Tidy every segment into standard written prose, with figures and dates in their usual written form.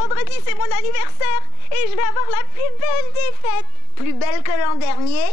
vendredi, c'est mon anniversaire et je vais avoir la plus belle des fêtes. Plus belle que l'an dernier,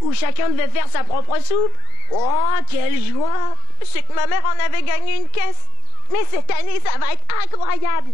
où chacun devait faire sa propre soupe. Oh, quelle joie! C'est que ma mère en avait gagné une caisse. Mais cette année, ça va être incroyable.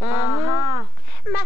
Ma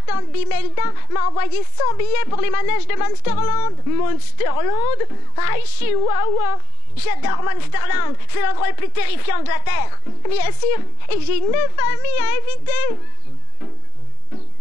tante Bimelda m'a envoyé 100 billets pour les manèges de Monsterland. Monsterland? Aïe, chihuahua! J'adore Monsterland, c'est l'endroit le plus terrifiant de la Terre. Bien sûr, et j'ai 9 amis à inviter.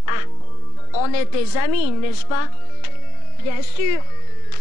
Ah, on est tes amis, n'est-ce pas? Bien sûr.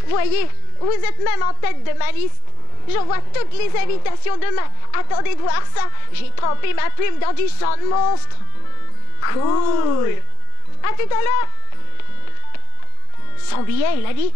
Voyez, vous êtes même en tête de ma liste. J'envoie toutes les invitations demain. Attendez de voir ça. J'ai trempé ma plume dans du sang de monstre. Cool! À tout à l'heure. 100 billets, il a dit.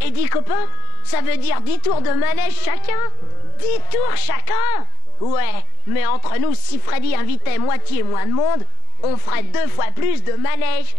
Et 10 copains, ça veut dire 10 tours de manège chacun. 10 tours chacun? Ouais, mais entre nous, si Freddy invitait moitié moins de monde, on ferait 2 fois plus de manège.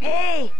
Hé,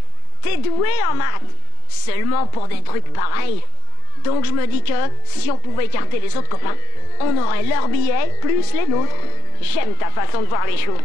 t'es doué en maths. Seulement pour des trucs pareils. Donc je me dis que si on pouvait écarter les autres copains, on aurait leurs billets plus les nôtres. J'aime ta façon de voir les choses.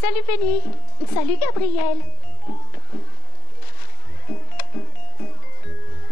Salut Penny. Salut Gabriel.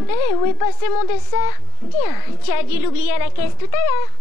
Hé, où est passé mon dessert? Tiens, tu as dû l'oublier à la caisse tout à l'heure.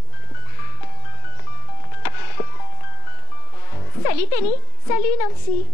Salut Penny. Salut Nancy.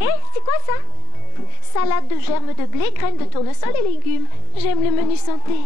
Hé, c'est quoi ça? Salade de germes de blé, graines de tournesol et légumes. J'aime le menu santé.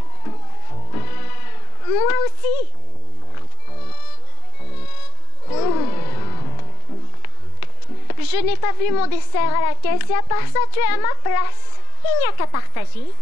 Moi aussi. Je n'ai pas vu mon dessert à la caisse et à part ça, tu es à ma place. Il n'y a qu'à partager.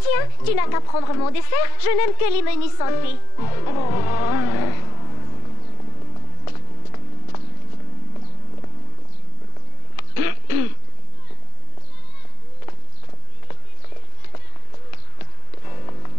Tiens, tu n'as qu'à prendre mon dessert. Je n'aime que les menus santé.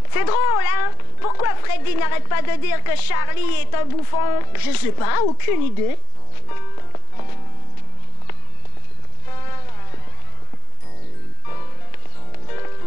C'est drôle, hein? Pourquoi Freddy n'arrête pas de dire que Charlie est un bouffon? Je sais pas, aucune idée.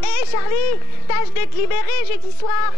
Hé Charlie, tâche de te libérer jeudi soir.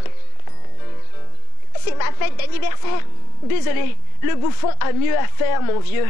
C'est ma fête d'anniversaire. Désolé, le bouffon a mieux à faire, mon vieux.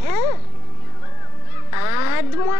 Hein? Aide-moi.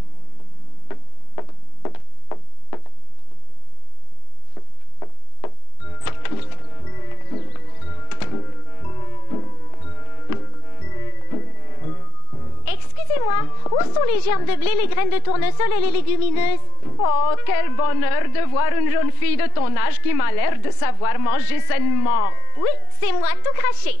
Excusez-moi, où sont les germes de blé, les graines de tournesol et les légumineuses? Oh, quel bonheur de voir une jeune fille de ton âge qui m'a l'air de savoir manger sainement. Oui, c'est moi, tout craché.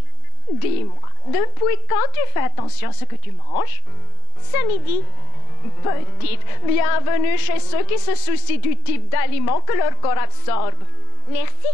Dis-moi, depuis quand tu fais attention à ce que tu manges? Ce midi. Petite, bienvenue chez ceux qui se soucient du type d'aliments que leur corps absorbe. Merci.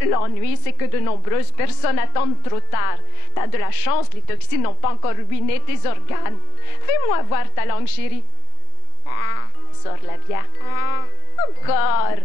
L'ennui, c'est que de nombreuses personnes attendent trop tard. T'as de la chance, les toxines n'ont pas encore ruiné tes organes. Fais-moi voir ta langue, chérie. Ah, Sors-la bien. ah, Encore.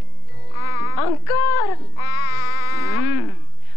ah, Encore. ah.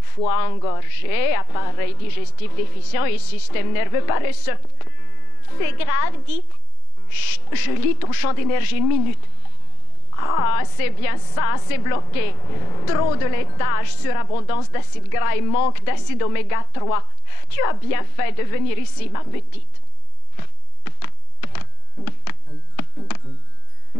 Foie engorgé, appareil digestif déficient et système nerveux paresseux. C'est grave, dites. Chut, je lis ton champ d'énergie une minute. Ah, c'est bien ça, c'est bloqué. Trop de laitage, surabondance d'acide gras et manque d'acide oméga 3. Tu as bien fait de venir ici, ma petite.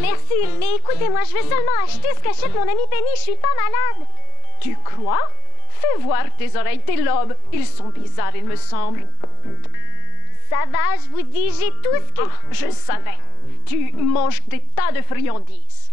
Merci, mais écoutez-moi, je vais seulement acheter ce qu'achète mon ami Penny, je suis pas malade. Tu crois? Fais voir tes oreilles, tes lobes. Ils sont bizarres, il me semble. Ça va, je vous dis, j'ai tout ce qui... Ah, je savais. Tu manges des tas de friandises.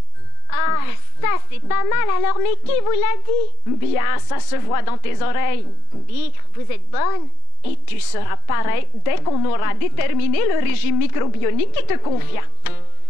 Ah, ça c'est pas mal alors, mais qui vous l'a dit? Bien, ça se voit dans tes oreilles. Bigre, vous êtes bonne. Et tu seras pareil dès qu'on aura déterminé le régime microbionique qui te convient.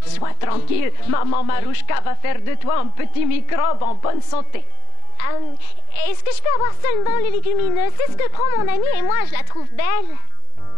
Sois tranquille, maman Marouchka va faire de toi un petit microbe en bonne santé. Est-ce que je peux avoir seulement les légumineuses? C'est ce que prend mon ami et moi, je la trouve belle.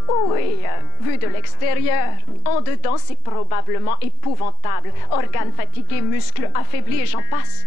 Oui, vu de l'extérieur. En dedans, c'est probablement épouvantable. Organes fatigués, muscles affaiblis et j'en passe.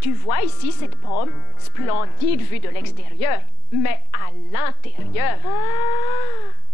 Tu vois ici cette pomme? Splendide vue de l'extérieur. Mais à l'intérieur,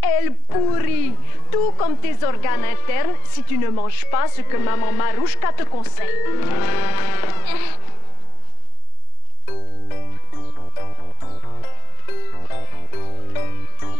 elle pourrit. Tout comme tes organes internes si tu ne manges pas ce que maman Marouchka te conseille.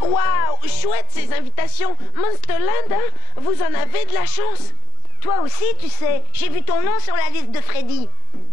Waouh, chouette ces invitations. Monsterland, hein? Vous en avez de la chance. Toi aussi, tu sais, j'ai vu ton nom sur la liste de Freddy.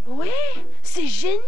Oui, c'est génial.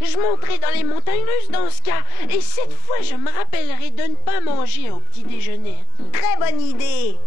Je monterai dans les montagnes russes dans ce cas. Et cette fois, je me rappellerai de ne pas manger au petit déjeuner. Très bonne idée.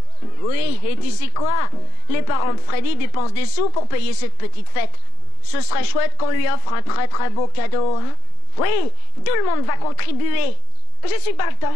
Oui, et tu sais quoi? Les parents de Freddy dépensent des sous pour payer cette petite fête. Ce serait chouette qu'on lui offre un très très beau cadeau, hein? Oui, tout le monde va contribuer. Je suis partant.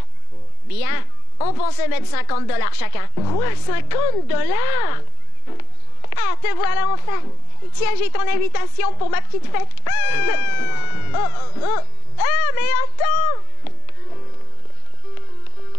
Bien, on pensait mettre $50 chacun. Quoi, $50? Ah, te voilà enfin. Tiens, j'ai ton invitation pour ma petite fête. Mais attends!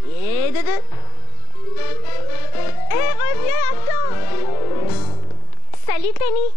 Et de deux. Reviens, attends! Salut Penny.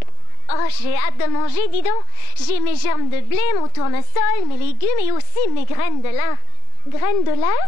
Oh, j'ai hâte de manger, dis donc. J'ai mes germes de blé, mon tournesol, mes légumes et aussi mes graines de lin. Graines de lin?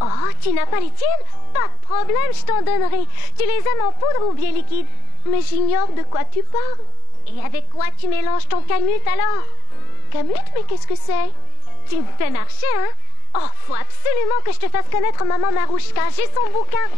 Oh, tu n'as pas les tiennes? Pas de problème, je t'en donnerai. Tu les aimes en poudre ou bien liquide? Mais j'ignore de quoi tu parles. Et avec quoi tu mélanges ton camut alors? Camut? Mais qu'est-ce que c'est? Tu me fais marcher, hein? Oh, faut absolument que je te fasse connaître maman Marouchka. J'ai son bouquin.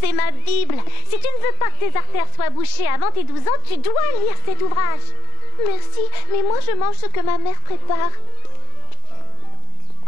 C'est ma Bible. Si tu ne veux pas que tes artères soient bouchées avant tes 12 ans, tu dois lire cet ouvrage. Merci, mais moi je mange ce que ma mère prépare.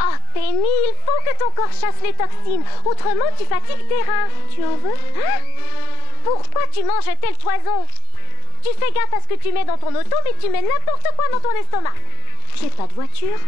Oh, Penny, il faut que ton corps chasse les toxines. Autrement, tu fatigues tes reins. Tu en veux? Hein? Pourquoi tu manges tel poison? Tu fais gaffe à ce que tu mets dans ton auto, mais tu mets n'importe quoi dans ton estomac. J'ai pas de voiture.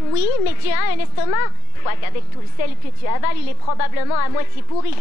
Oui, mais tu as un estomac. Quoiqu'avec tout le sel que tu avales, il est probablement à moitié pourri.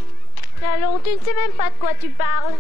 Allons, tu ne sais même pas de quoi tu parles.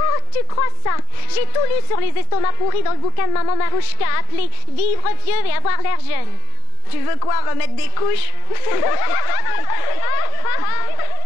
Oh, tu crois ça? J'ai tout lu sur les estomacs pourris dans le bouquin de maman Marouchka appelé « Vivre vieux et avoir l'air jeune ». Tu veux quoi, remettre des couches?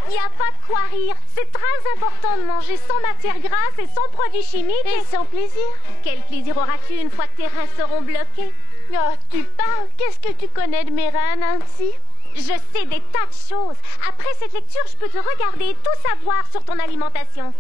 Il n'y a pas de quoi rire. C'est très important de manger sans matière grasse et sans produits chimiques. Et sans plaisir. Quel plaisir auras-tu une fois que tes reins seront bloqués? Oh, tu parles? Qu'est-ce que tu connais de mes reins, Nancy? Je sais des tas de choses. Après cette lecture, je peux te regarder et tout savoir sur ton alimentation.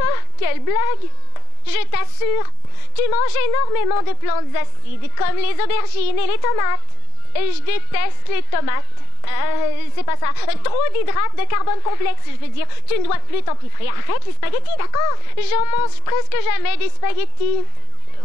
Ah, quelle blague! Je t'assure, tu manges énormément de plantes acides, comme les aubergines et les tomates. Je déteste les tomates. C'est pas ça. Trop d'hydrates de carbone complexe, je veux dire. Tu ne dois plus t'empiffrer. Arrête les spaghettis, d'accord? J'en mange presque jamais des spaghettis.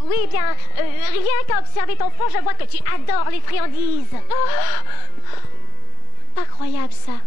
Oui, bien, rien qu'à observer ton front, je vois que tu adores les friandises. Oh, incroyable, ça.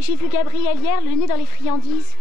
J'ai vu Gabriel hier, le nez dans les friandises.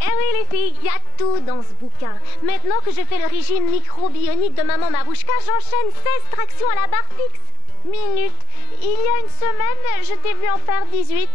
Eh oui, les filles, il y a tout dans ce bouquin. Maintenant que je fais le régime microbionique de maman Marouchka, j'enchaîne 16 tractions à la barre fixe. Minute. Il y a une semaine, je t'ai vu en faire 18.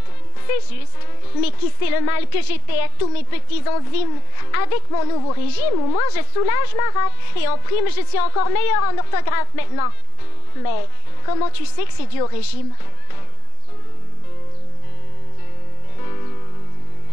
C'est juste. Mais qui sait le mal que j'ai fait à tous mes petits enzymes? Avec mon nouveau régime, au moins je soulage ma rate. Et en prime, je suis encore meilleure en orthographe maintenant. Mais comment tu sais que c'est dû au régime?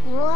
Waouh!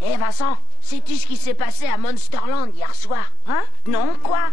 Hé Vincent, sais-tu ce qui s'est passé à Monsterland hier soir? Hein? Non, quoi?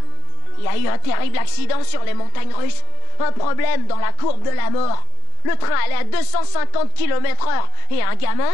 Il y a eu un terrible accident sur les montagnes russes. Un problème dans la courbe de la mort. Le train allait à 250 km/h et un gamin,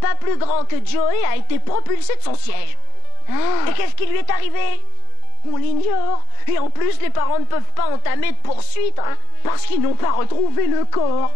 pas plus grand que Joey, a été propulsé de son siège. Et qu'est-ce qui lui est arrivé? On l'ignore. Et en plus, les parents ne peuvent pas entamer de poursuite, hein, parce qu'ils n'ont pas retrouvé le corps.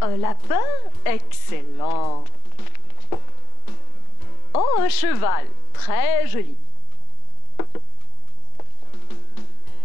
Un lapin? Excellent. Oh, un cheval. Très joli.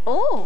Oh!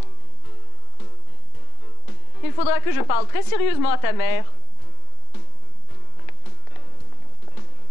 Il faudra que je parle très sérieusement à ta mère.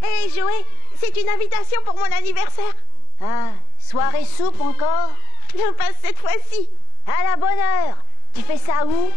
Hé, Joey, c'est une invitation pour mon anniversaire. Ah, soirée soupe encore? Je passe cette fois-ci. À la bonne heure. Tu fais ça où?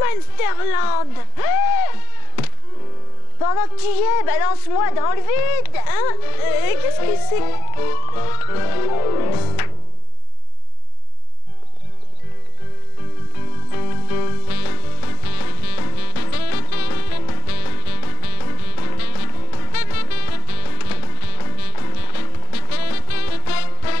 Monsterland. Pendant Pendant que tu y es, balance-moi dans le vide. Hein? Qu'est-ce que c'est?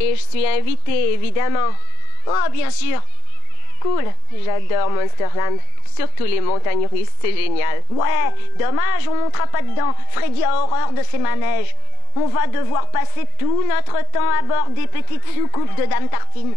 Et je suis invitée, évidemment. Oh, bien sûr. Cool, j'adore Monsterland. Surtout les montagnes russes, c'est génial. Ouais, dommage, on montera pas dedans. Freddy a horreur de ces manèges. On va devoir passer tout notre temps à bord des petites soucoupes de Dame Tartine.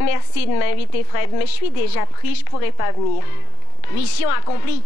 Merci de m'inviter, Fred, mais je suis déjà pris, je pourrais pas venir. Mission accomplie.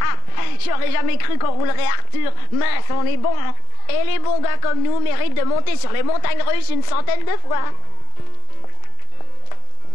Ah, j'aurais jamais cru qu'on roulerait Arthur. Mince, on est bon. Hein. Et les bons gars comme nous méritent de monter sur les montagnes russes une centaine de fois.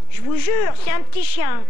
Je vous jure, c'est un petit chien.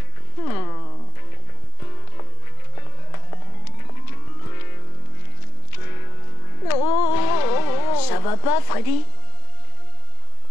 Oh. Ça va pas, Freddy?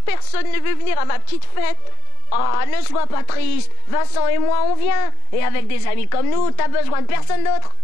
Personne ne veut venir à ma petite fête. Ah, ne sois pas triste. Vincent et moi, on vient. Et avec des amis comme nous, t'as besoin de personne d'autre.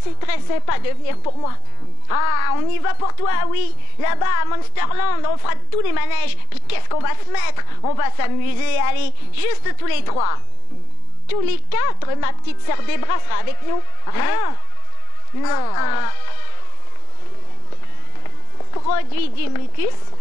C'est très sympa de venir pour moi. Ah, on y va pour toi, oui. Là-bas, à Monsterland, on fera tous les manèges. Puis qu'est-ce qu'on va se mettre? On va s'amuser, allez, juste tous les trois. Tous les quatre, ma petite sœur Debra sera avec nous. Hein? Non. Produit du mucus,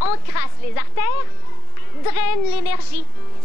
encrasse les artères, draine l'énergie.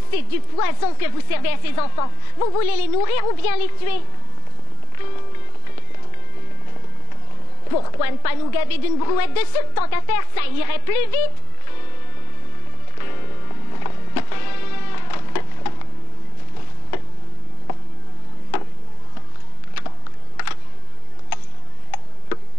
C'est du poison que vous servez à ces enfants. Vous voulez les nourrir ou bien les tuer? Pourquoi ne pas nous gaver d'une brouette de sucre? Tant qu'à faire, ça irait plus vite.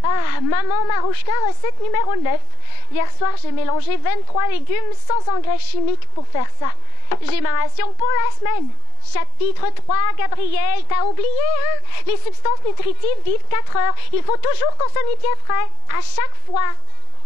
Ah, Maman Marouchka, recette numéro 9. Hier soir, j'ai mélangé 23 légumes sans engrais chimiques pour faire ça. J'ai ma ration pour la semaine. Chapitre 3, Gabriel, t'as oublié, hein? Les substances nutritives vivent 4 heures. Il faut toujours consommer bien frais, à chaque fois.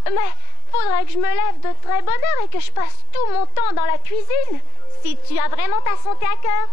Mais faudrait que je me lève de très bonne heure et que je passe tout mon temps dans la cuisine. Si tu as vraiment ta santé à cœur.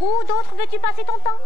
Où d'autre veux-tu passer ton temps?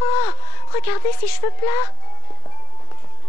Oh, regardez ces cheveux plats.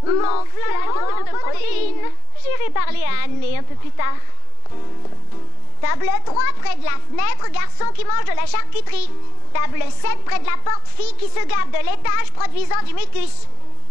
Mon flacon de protéines. J'irai parler à Anne un peu plus tard. Table 3 près de la fenêtre, garçon qui mange de la charcuterie. Table 7 près de la porte, fille qui se gave de laitage produisant du mucus.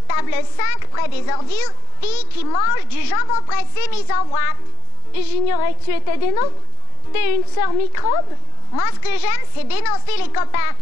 Table 5 près des ordures, fille qui mange du jambon pressé mis en boîte. J'ignorais que tu étais des nôtres. T'es une sœur microbe? Moi, ce que j'aime, c'est dénoncer les copains.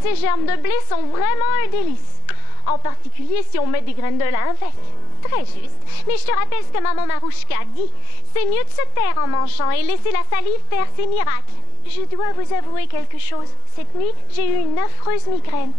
Ces germes de blé sont vraiment un délice. En particulier si on met des graines de lin avec. Très juste. Mais je te rappelle ce que maman Marouchka dit. C'est mieux de se taire en mangeant et laisser la salive faire ses miracles. Je dois vous avouer quelque chose. Cette nuit, j'ai eu une affreuse migraine.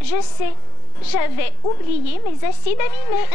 Je sais. J'avais oublié mes acides abîmés.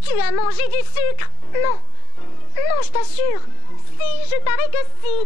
Tu as mangé du sucre? Non. Non, je t'assure. Si, je parie que si.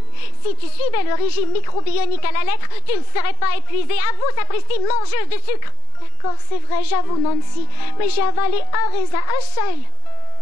Si tu suivais le régime microbionique à la lettre, tu ne serais pas épuisée. Avoue, sapristi, mangeuse de sucre. D'accord, c'est vrai, j'avoue, Nancy. Mais j'ai avalé un raisin, un seul.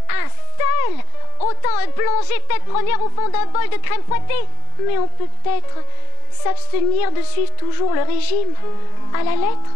Un seul? Autant plonger tête première au fond d'un bol de crème fouettée. Mais on peut peut-être s'abstenir de suivre toujours le régime. À la lettre.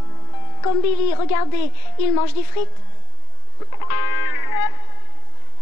Comme Billy, regardez, il mange des frites.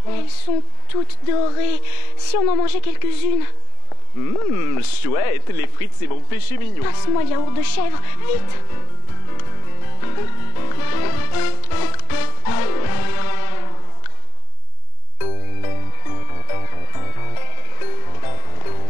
Elles sont toutes dorées. Si on en mangeait quelques-unes. Chouette, les frites, c'est mon péché mignon. Passe-moi le yaourt de chèvre, vite.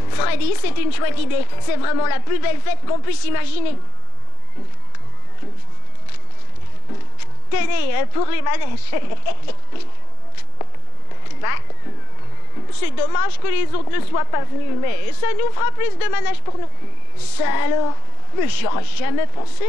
Freddy, c'est une chouette idée. C'est vraiment la plus belle fête qu'on puisse imaginer. Tenez, pour les manèges. C'est dommage que les autres ne soient pas venus, mais ça nous fera plus de manèges pour nous. Ça alors? Mais j'y aurais jamais pensé.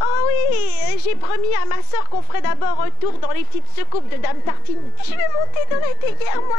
Oh oui, j'ai promis à ma sœur qu'on ferait d'abord un tour dans les petites soucoupes de Dame Tartine. Je vais monter dans la théière, moi.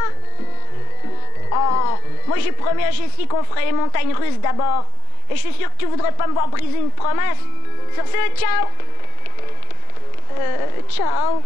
Oh, moi j'ai promis à Jessie qu'on ferait les montagnes russes d'abord. Et je suis sûre que tu voudrais pas me voir briser une promesse. Sur ce, ciao. ciao.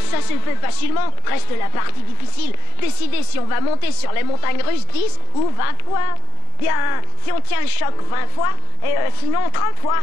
Ça se fait facilement. Reste la partie difficile. Décider si on va monter sur les montagnes russes 10 ou 20 fois. Bien, si on tient le choc 20 fois, et sinon 30 fois.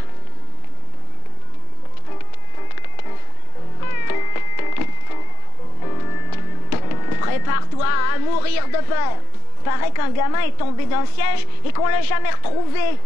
Prépare-toi à mourir de peur. Paraît qu'un gamin est tombé d'un siège et qu'on l'a jamais retrouvé.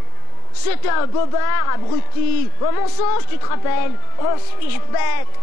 C'était un bobard, abruti. Oh, mensonge, tu te rappelles? Oh, suis-je bête?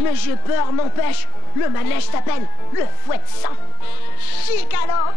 Mais j'ai peur, n'empêche. Le manège s'appelle le fouet de sang. Chic alors.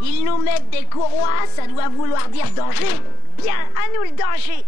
Ils nous mettent des courroies, ça doit vouloir dire danger. Bien, à nous le danger.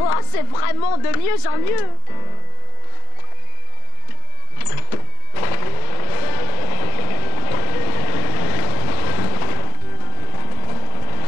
Oh, c'est vraiment de mieux en mieux.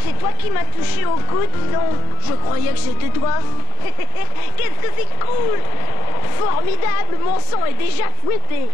C'est toi qui m'as touché au coude, dis donc. Je croyais que c'était toi. Qu'est-ce que c'est cool. Formidable, mon sang est déjà fouetté.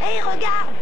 Hé, regarde.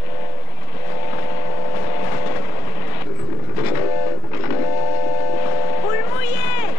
Boule mouillée.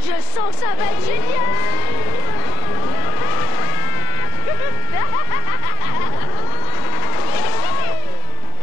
Je sens que ça va être génial.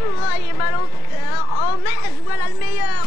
Oh, il est mal au cœur. Oh mince, voilà le meilleur.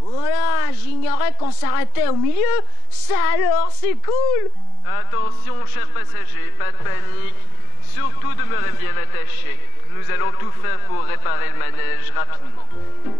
Voilà, j'ignorais qu'on s'arrêtait au milieu. Ça alors, c'est cool. Attention, chers passagers, pas de panique. Surtout demeurez bien attachés. Nous allons tout faire pour réparer le manège rapidement.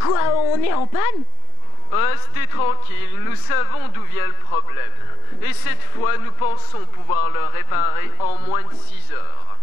Quoi, on est en panne? Restez tranquilles, nous savons d'où vient le problème. Et cette fois, nous pensons pouvoir le réparer en moins de 6 heures.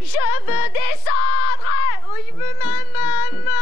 Je veux descendre. Oh, je veux ma maman.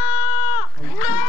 Non.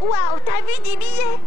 Waouh, t'as vu des billets?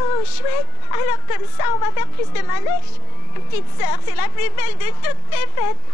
Oh, chouette. Alors comme ça, on va faire plus de manèges. Petite sœur, c'est la plus belle de toutes mes fêtes.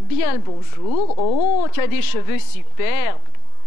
Bien le bonjour. Oh, tu as des cheveux superbes.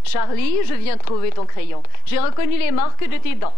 Charlie, je viens de trouver ton crayon. J'ai reconnu les marques de tes dents.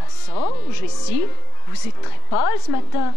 Vincent, Jessie, vous êtes très pâle ce matin.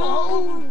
Oh.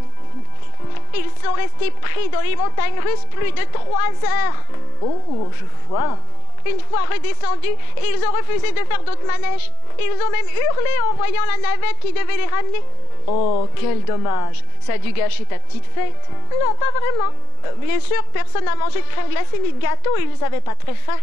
Ils sont restés pris dans les montagnes russes plus de 3 heures. Oh, je vois. Une fois redescendus, ils ont refusé de faire d'autres manèges. Ils ont même hurlé en voyant la navette qui devait les ramener. Oh, quel dommage. Ça a dû gâcher ta petite fête. Non, pas vraiment. Bien sûr, personne n'a mangé de crème glacée ni de gâteau. Ils n'avaient pas très faim.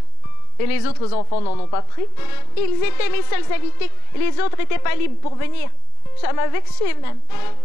Et les autres enfants n'en ont pas pris? Ils étaient mes seuls invités. Les autres n'étaient pas libres pour venir. Ça m'a vexée même.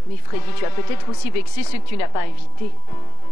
Mais Freddy, tu as peut-être aussi vexé ceux que tu n'as pas invités.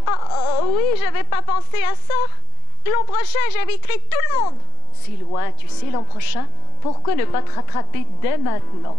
Oh oui, j'avais pas pensé à ça. L'an prochain, j'inviterai tout le monde. C'est loin, tu sais, l'an prochain. Pourquoi ne pas te rattraper dès maintenant?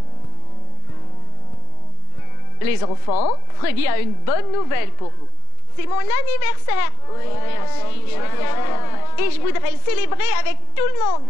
Les enfants, Freddy a une bonne nouvelle pour vous. C'est mon anniversaire. Oui, merci. Et je voudrais le célébrer avec tout le monde.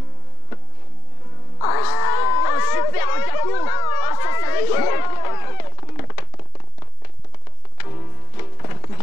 Oh, super, un gâteau. Oh, ça va être cool.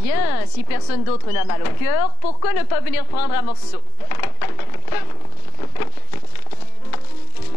Bien, si personne d'autre n'a mal au cœur, pourquoi ne pas venir prendre un morceau?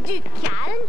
Du calme?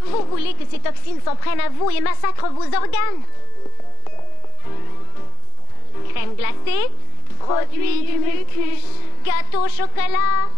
Vous voulez que ces toxines s'en prennent à vous et massacrent vos organes? Crème glacée? Produit du mucus. Gâteau au chocolat?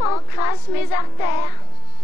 Encrasse mes artères.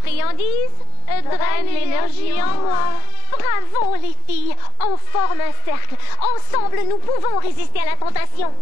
Friandises? Draine l'énergie en moi. Bravo les filles! On forme un cercle. Ensemble, nous pouvons résister à la tentation.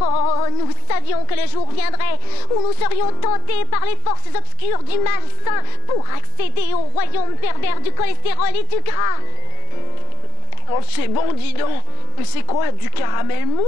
Oh, nous savions que le jour viendrait où nous serions tentés par les forces obscures du malsain pour accéder au royaume pervers du cholestérol et du gras. Oh, c'est bon, dis donc. Mais c'est quoi, du caramel mou?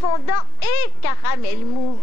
Fondant et caramel mou.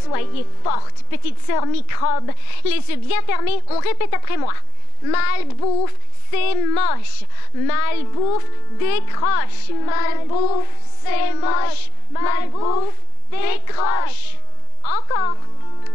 Soyez forte, petite sœur microbe. Les yeux bien fermés, on répète après moi. Malbouffe, c'est moche. Malbouffe, décroche. Malbouffe, c'est moche. Malbouffe, décroche. Encore.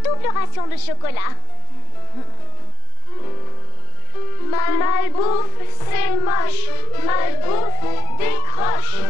double ration de chocolat. Malbouffe, c'est moche. Malbouffe, décroche.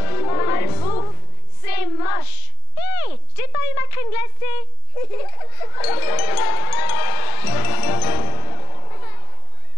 Malbouffe, c'est moche. Hé, j'ai pas eu ma crème glacée.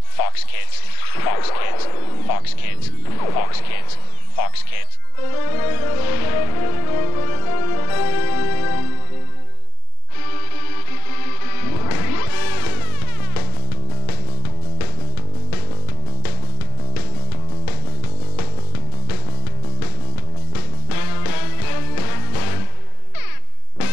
Fox Kids, Fox Kids, Fox Kids, Fox Kids, Fox Kids.